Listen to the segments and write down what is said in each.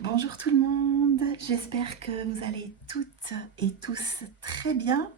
Bonjour tout le monde, j'espère que vous allez toutes et tous très bien.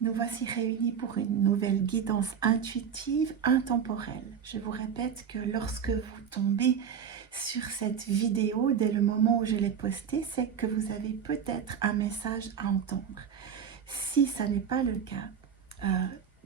Nous voici réunis pour une nouvelle guidance intuitive intemporelle. Je vous répète que lorsque vous tombez sur cette vidéo dès le moment où je l'ai postée, c'est que vous avez peut-être un message à entendre. Si ce n'est pas le cas,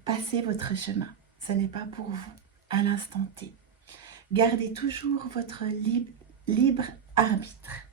passez votre chemin. Ce n'est pas pour vous à l'instant T. Gardez toujours votre libre arbitre.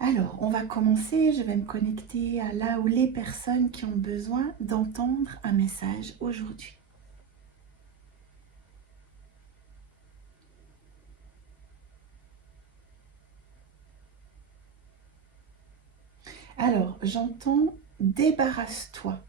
Alors, on va commencer. Je vais me connecter à là où les personnes qui ont besoin d'entendre un message aujourd'hui. Alors, j'entends débarrasse-toi.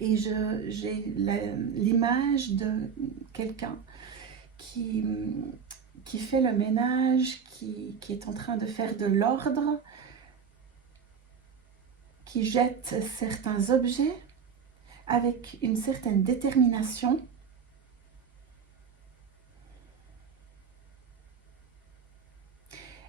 Et j'ai l'image de quelqu'un qui, qui fait le ménage, qui est en train de faire de l'ordre, qui jette certains objets avec une certaine détermination.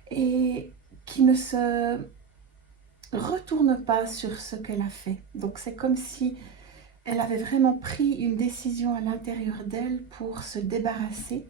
Et qui ne se retourne pas sur ce qu'elle a fait. Donc c'est comme si elle avait vraiment pris une décision à l'intérieur d'elle pour se débarrasser,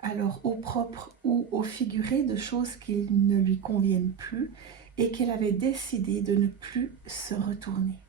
alors au propre ou au figuré, de choses qui ne lui conviennent plus et qu'elle avait décidé de ne plus se retourner.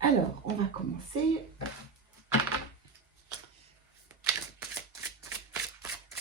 Alors, on va commencer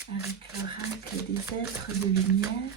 avec l'oracle des êtres de lumière.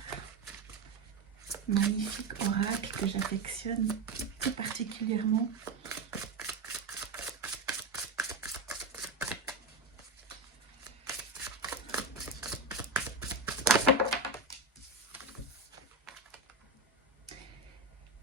Magnifique oracle que j'affectionne tout particulièrement.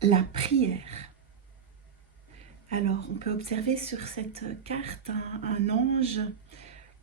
La prière. Alors, on peut observer sur cette carte un ange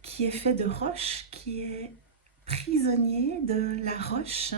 qui est fait de roche, qui est prisonnier de la roche.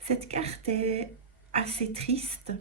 Cette carte est assez triste.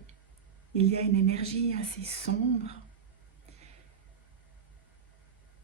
Il y a une énergie assez sombre.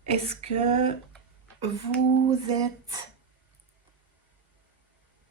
Est-ce que vous êtes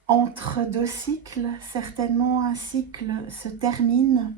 entre deux cycles? Certainement, un cycle se termine.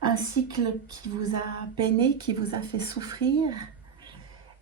Un cycle qui vous a peiné, qui vous a fait souffrir.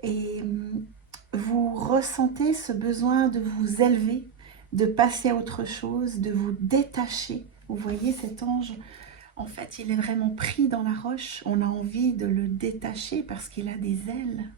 Et vous ressentez ce besoin de vous élever, de passer à autre chose, de vous détacher. Vous voyez cet ange, en fait, il est vraiment pris dans la roche. On a envie de le détacher parce qu'il a des ailes.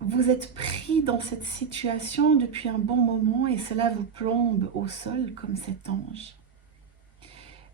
Vous êtes pris dans cette situation depuis un bon moment et cela vous plombe au sol comme cet ange.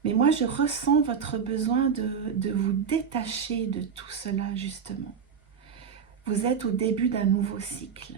Mais moi, je ressens votre besoin de vous détacher de tout cela, justement. Vous êtes au début d'un nouveau cycle.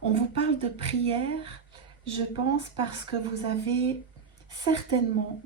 On vous parle de prière, je pense, parce que vous avez certainement,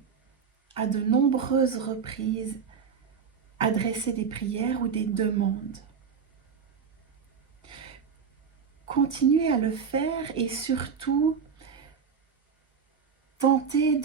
à de nombreuses reprises, adressé des prières ou des demandes. Continuez à le faire et surtout, tentez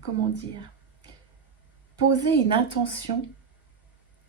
comment dire, poser une intention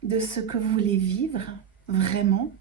de ce que vous voulez vivre, vraiment.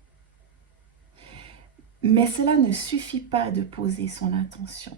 Mais cela ne suffit pas de poser son intention.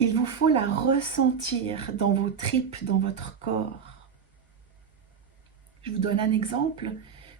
Il vous faut la ressentir dans vos tripes, dans votre corps. Je vous donne un exemple.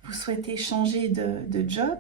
Vous souhaitez changer de job.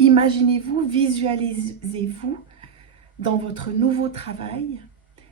Imaginez-vous, visualisez-vous dans votre nouveau travail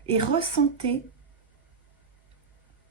et ressentez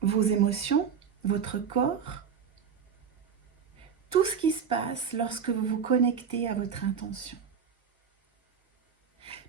vos émotions, votre corps, tout ce qui se passe lorsque vous vous connectez à votre intention.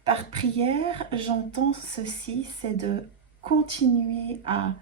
Par prière, j'entends ceci, c'est de continuer à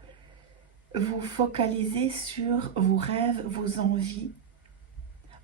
vous focaliser sur vos rêves, vos envies,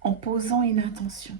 en posant une intention.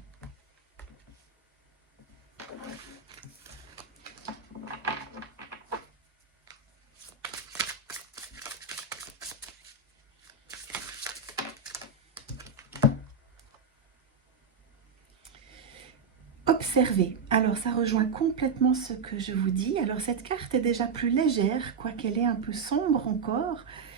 Observez. Alors, ça rejoint complètement ce que je vous dis. Alors, cette carte est déjà plus légère, quoiqu'elle est un peu sombre encore.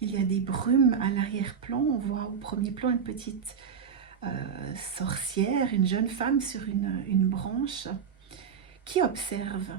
Il y a des brumes à l'arrière-plan. On voit au premier plan une petite sorcière, une jeune femme sur une branche qui observe.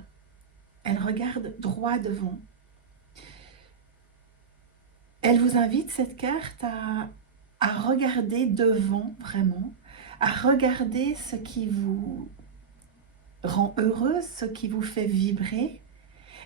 Elle regarde droit devant. Elle vous invite, cette carte, à regarder devant, vraiment, à regarder ce qui vous rend heureuse, ce qui vous fait vibrer,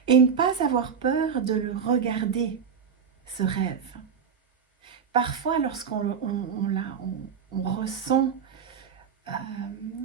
et ne pas avoir peur de le regarder, ce rêve. Parfois, lorsqu'on on ressent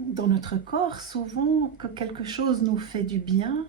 dans notre corps, souvent, que quelque chose nous fait du bien,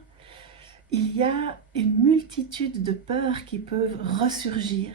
il y a une multitude de peurs qui peuvent ressurgir.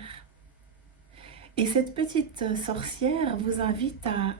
Et cette petite sorcière vous invite à,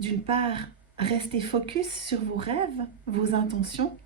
d'une part, rester focus sur vos rêves, vos intentions,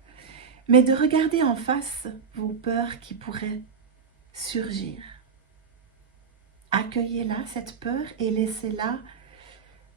mais de regarder en face vos peurs qui pourraient surgir. Accueillez-la, cette peur, et laissez-la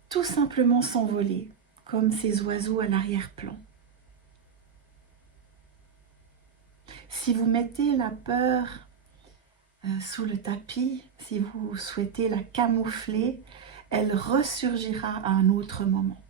tout simplement s'envoler, comme ces oiseaux à l'arrière-plan. Si vous mettez la peur sous le tapis, si vous souhaitez la camoufler, elle ressurgira à un autre moment.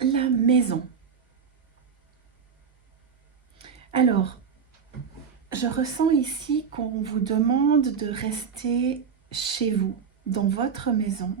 La maison. Alors, je ressens ici qu'on vous demande de rester chez vous, dans votre maison,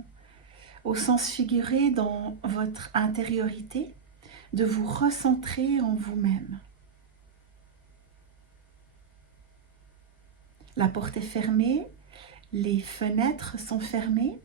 au sens figuré dans votre intériorité, de vous recentrer en vous-même. La porte est fermée, les fenêtres sont fermées.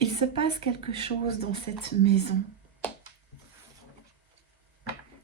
Il se passe quelque chose dans cette maison.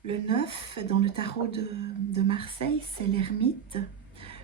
Le 9, dans le tarot de Marseille, c'est l'ermite.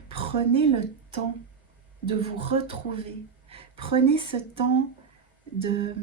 Prenez le temps de vous retrouver. Prenez ce temps de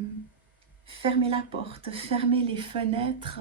fermer la porte, fermer les fenêtres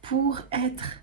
pour être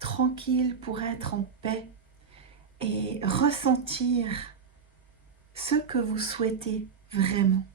tranquille, pour être en paix et ressentir ce que vous souhaitez vraiment.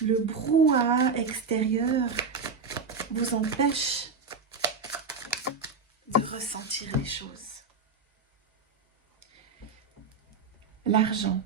Le brouhaha extérieur vous empêche de ressentir les choses. L'argent.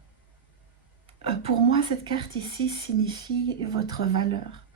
Pour moi, cette carte ici signifie votre valeur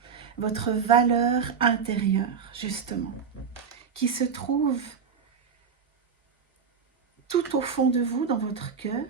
intérieure, justement, qui se trouve tout au fond de vous, dans votre cœur,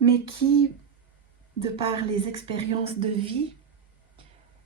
mais qui, de par les expériences de vie,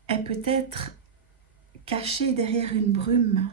est peut-être cachée derrière une brume.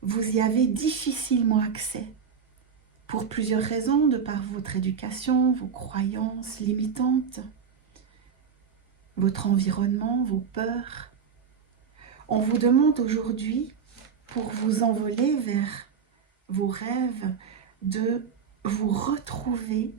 Vous y avez difficilement accès, pour plusieurs raisons, de par votre éducation, vos croyances limitantes, votre environnement, vos peurs. On vous demande aujourd'hui, pour vous envoler vers vos rêves, de vous retrouver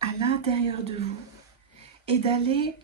à l'intérieur de vous et d'aller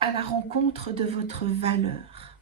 à la rencontre de votre valeur.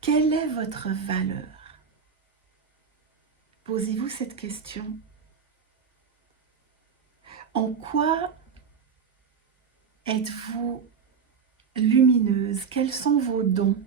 Quelle est votre valeur? Posez-vous cette question. En quoi êtes-vous lumineuse? Quels sont vos dons?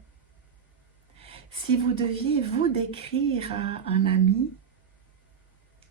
Si vous deviez vous décrire à un ami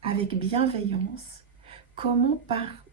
avec bienveillance, comment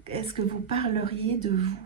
est-ce que vous parleriez de vous?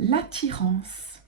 L'attirance.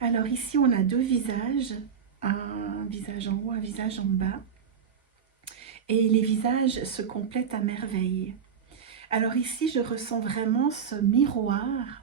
Alors ici, on a deux visages, un visage visage en haut, un visage en bas. Et les visages se complètent à merveille. Alors ici, je ressens vraiment ce miroir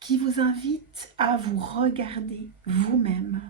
qui vous invite à vous regarder vous-même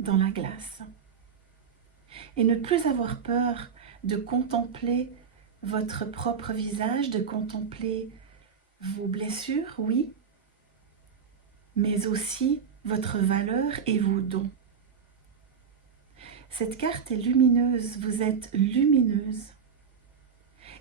dans la glace. Et ne plus avoir peur de contempler votre propre visage, de contempler vos blessures, oui, mais aussi votre valeur et vos dons. Cette carte est lumineuse, vous êtes lumineuse.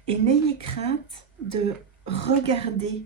Et n'ayez crainte de regarder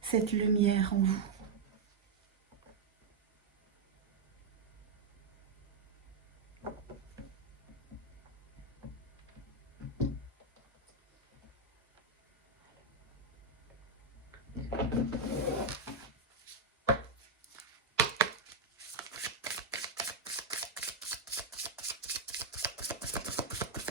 cette lumière en vous.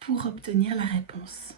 Pour obtenir la réponse.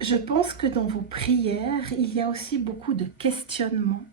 Je pense que dans vos prières, il y a aussi beaucoup de questionnements,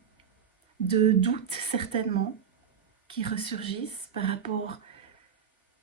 de doutes certainement, qui ressurgissent par rapport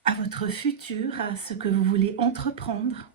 à votre futur, à ce que vous voulez entreprendre.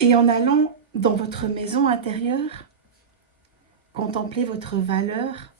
Et en allant dans votre maison intérieure, contempler votre valeur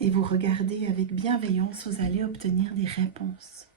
et vous regarder avec bienveillance, vous allez obtenir des réponses.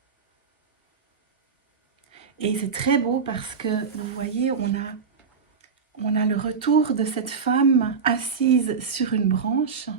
Et c'est très beau parce que, vous voyez, on a le retour de cette femme assise sur une branche,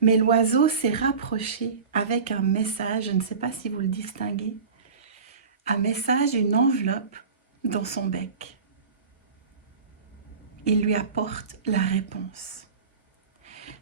mais l'oiseau s'est rapproché avec un message, je ne sais pas si vous le distinguez, un message, une enveloppe dans son bec. Il lui apporte la réponse.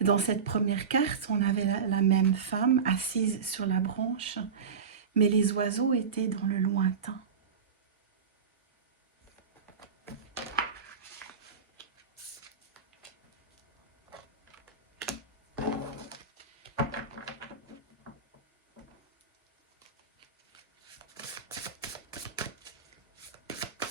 Dans cette première carte, on avait la même femme assise sur la branche, mais les oiseaux étaient dans le lointain.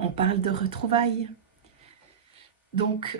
On parle de retrouvailles. Donc,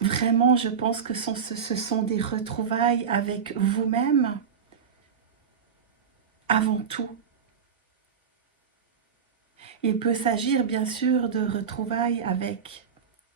vraiment, je pense que ce sont des retrouvailles avec vous-même, avant tout. Il peut s'agir, bien sûr, de retrouvailles avec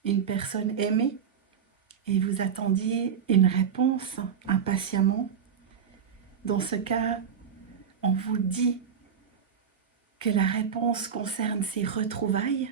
une personne aimée, et vous attendiez une réponse impatiemment. Dans ce cas, on vous dit que la réponse concerne ces retrouvailles.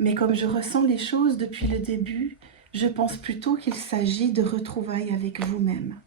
Mais comme je ressens les choses depuis le début, je pense plutôt qu'il s'agit de retrouvailles avec vous-même,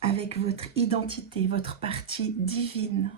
avec votre identité, votre partie divine.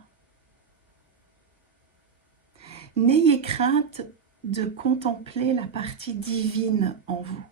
N'ayez crainte de contempler la partie divine en vous.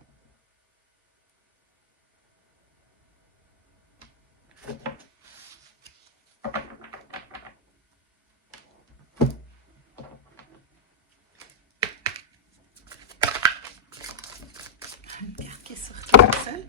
Une carte qui est sortie toute seule.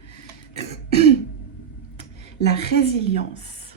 La résilience.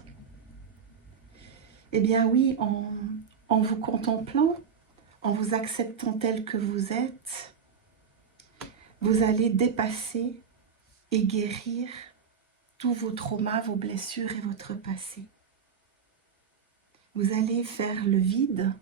Eh bien oui, en vous contemplant, en vous acceptant tel que vous êtes, vous allez dépasser et guérir tous vos traumas, vos blessures et votre passé. Vous allez faire le vide.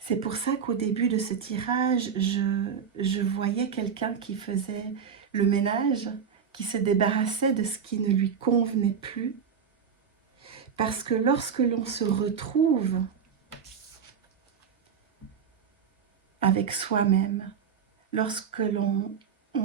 C'est pour ça qu'au début de ce tirage, je voyais quelqu'un qui faisait le ménage, qui se débarrassait de ce qui ne lui convenait plus. Parce que lorsque l'on se retrouve avec soi-même, lorsque l'on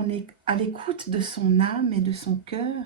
est à l'écoute de son âme et de son cœur,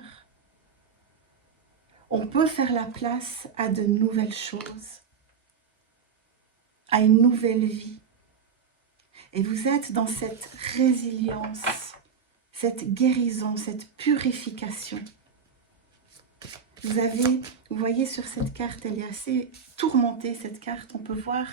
on peut faire la place à de nouvelles choses, à une nouvelle vie. Et vous êtes dans cette résilience, cette guérison, cette purification. Vous voyez sur cette carte, elle est assez tourmentée cette carte, on peut voir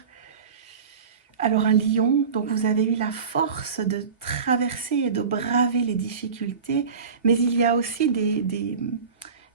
alors un lion, donc vous avez eu la force de traverser et de braver les difficultés, mais il y a aussi des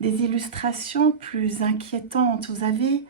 illustrations plus inquiétantes. Vous avez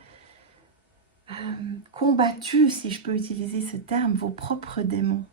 combattu, si je peux utiliser ce terme, vos propres démons.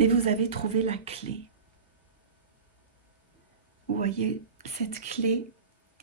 Et vous avez trouvé la clé. Vous voyez, cette clé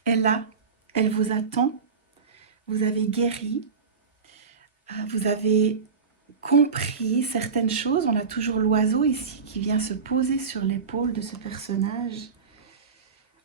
est là, elle vous attend. Vous avez guéri, vous avez compris certaines choses. On a toujours l'oiseau ici qui vient se poser sur l'épaule de ce personnage.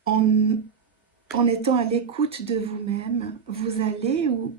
En étant à l'écoute de vous-même, vous allez où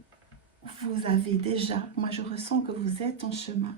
vous avez déjà, moi je ressens que vous êtes en chemin,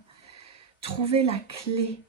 trouver la clé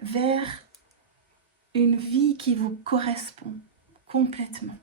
vers une vie qui vous correspond complètement.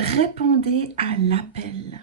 Répondez à l'appel.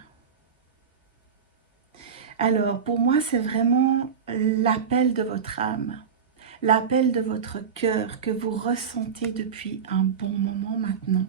Alors, pour moi, c'est vraiment l'appel de votre âme, l'appel de votre cœur que vous ressentez depuis un bon moment maintenant.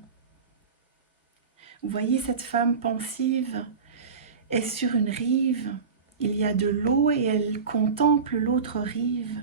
Vous voyez cette femme pensive est sur une rive, il y a de l'eau et elle contemple l'autre rive.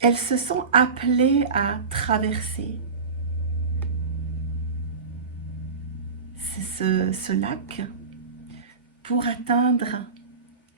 Elle se sent appelée à traverser ce lac pour atteindre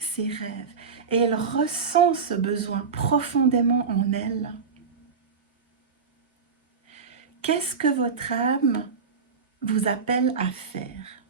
ses rêves. Et elle ressent ce besoin profondément en elle. Qu'est-ce que votre âme vous appelle à faire?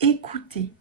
Écoutez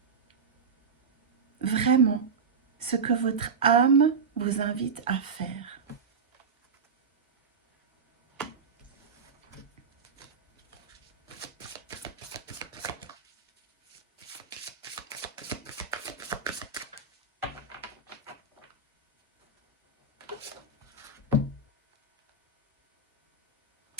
vraiment ce que votre âme vous invite à faire.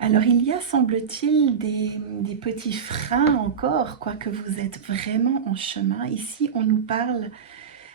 Alors il y a, semble-t-il, des petits freins encore, quoique vous êtes vraiment en chemin. Ici, on nous parle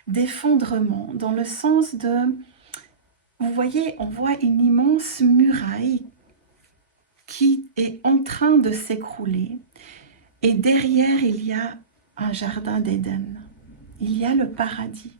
d'effondrement, dans le sens de, vous voyez, on voit une immense muraille qui est en train de s'écrouler. Et derrière, il y a un jardin d'Éden. Il y a le paradis.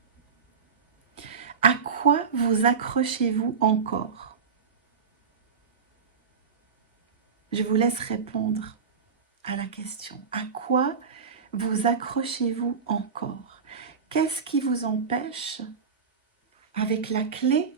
À quoi vous accrochez-vous encore ? Je vous laisse répondre à la question. À quoi vous accrochez-vous encore? Qu'est-ce qui vous empêche, avec la clé,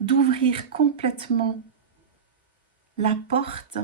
d'ouvrir complètement la porte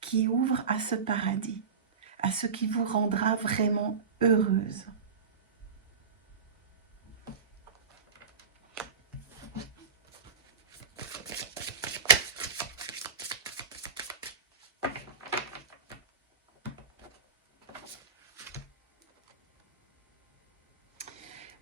qui ouvre à ce paradis, à ce qui vous rendra vraiment heureuse?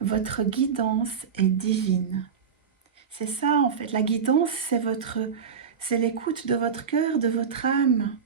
Votre guidance est divine. C'est ça en fait, la guidance, c'est l'écoute de votre cœur, de votre âme.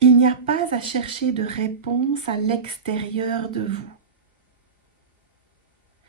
Il n'y a pas à chercher de réponse à l'extérieur de vous.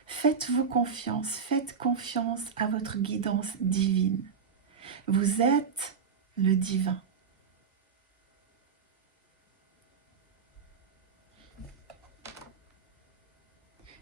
Faites-vous confiance, faites confiance à votre guidance divine. Vous êtes le divin.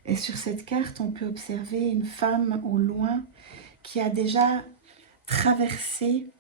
Et sur cette carte, on peut observer une femme au loin qui a déjà traversé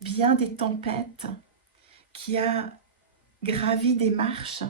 bien des tempêtes, qui a gravi des marches,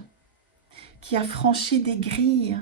qui a franchi des grilles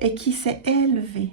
et qui s'est élevée.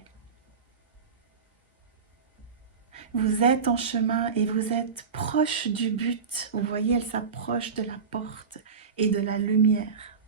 Vous êtes en chemin et vous êtes proche du but. Vous voyez, elle s'approche de la porte et de la lumière.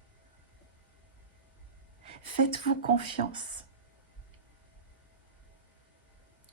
Faites-vous confiance.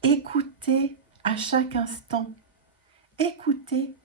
Écoutez à chaque instant. Écoutez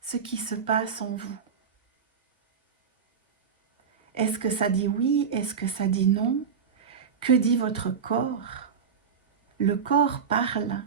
ce qui se passe en vous. Est-ce que ça dit oui? Est-ce que ça dit non? Que dit votre corps? Le corps parle.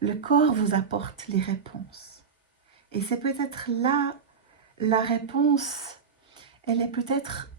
Le corps vous apporte les réponses. Et c'est peut-être là, la réponse, elle est peut-être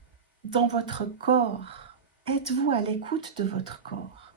dans votre corps. Êtes-vous à l'écoute de votre corps?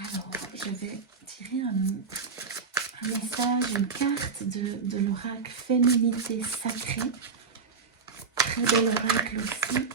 Alors, je vais tirer un message, une carte de l'oracle Féminité Sacrée. Très bel oracle aussi.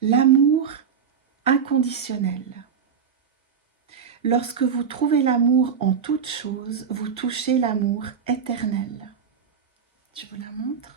L'amour inconditionnel. Lorsque vous trouvez l'amour en toute chose, vous touchez l'amour éternel. Je vous la montre.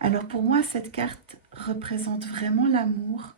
Alors pour moi, cette carte représente vraiment l'amour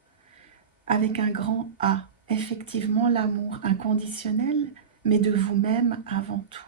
avec un grand A. Effectivement, l'amour inconditionnel, mais de vous-même avant tout.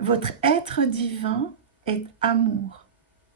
Votre être divin est amour,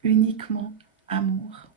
uniquement amour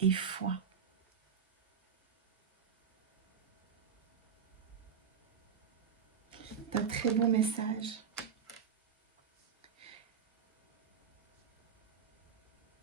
et foi. C'est un très beau message.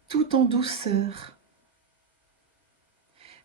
Tout en douceur.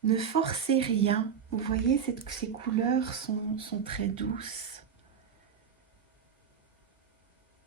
Ne forcez rien. Vous voyez, ces couleurs sont très douces.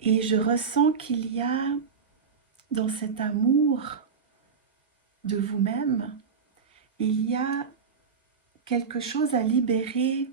Et je ressens qu'il y a dans cet amour de vous-même, il y a quelque chose à libérer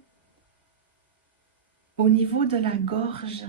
au niveau de la gorge.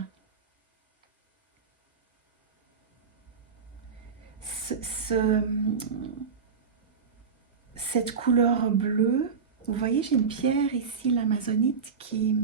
Cette couleur bleue, vous voyez, j'ai une pierre ici, l'amazonite, qui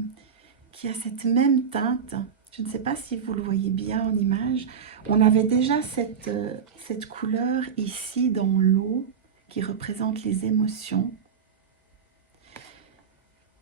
a cette même teinte. Je ne sais pas si vous le voyez bien en image. On avait déjà cette couleur ici dans l'eau qui représente les émotions.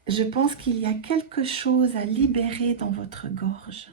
Je pense qu'il y a quelque chose à libérer dans votre gorge,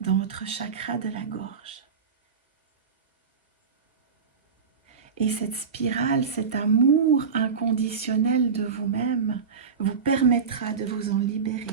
dans votre chakra de la gorge. Et cette spirale, cet amour inconditionnel de vous-même vous permettra de vous en libérer.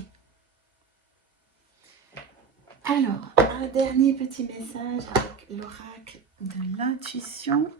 Alors, un dernier petit message avec l'oracle de l'intuition.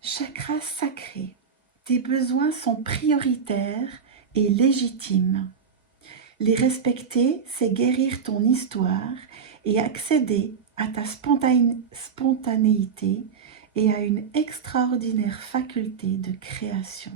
Chakra sacré, tes besoins sont prioritaires et légitimes. Les respecter, c'est guérir ton histoire et accéder à ta spontanéité et à une extraordinaire faculté de création.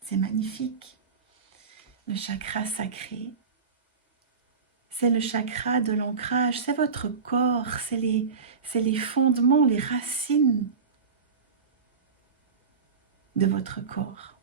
C'est magnifique. Le chakra sacré, c'est le chakra de l'ancrage, c'est votre corps, c'est les fondements, les racines de votre corps.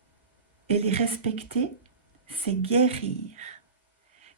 Et les respecter, c'est guérir.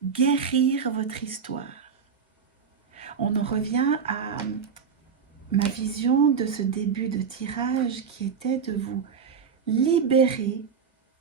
Guérir votre histoire. On en revient à ma vision de ce début de tirage qui était de vous libérer,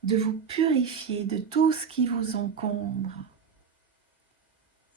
de vous purifier de tout ce qui vous encombre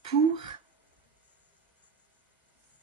pour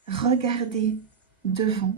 regarder devant,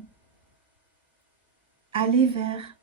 aller vers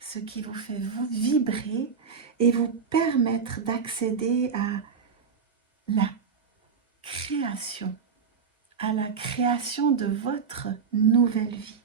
ce qui vous fait vibrer et vous permettre d'accéder à la création de votre nouvelle vie.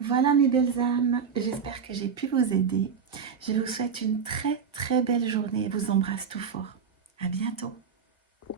Voilà mes belles âmes, j'espère que j'ai pu vous aider. Je vous souhaite une très très belle journée et vous embrasse tout fort. À bientôt.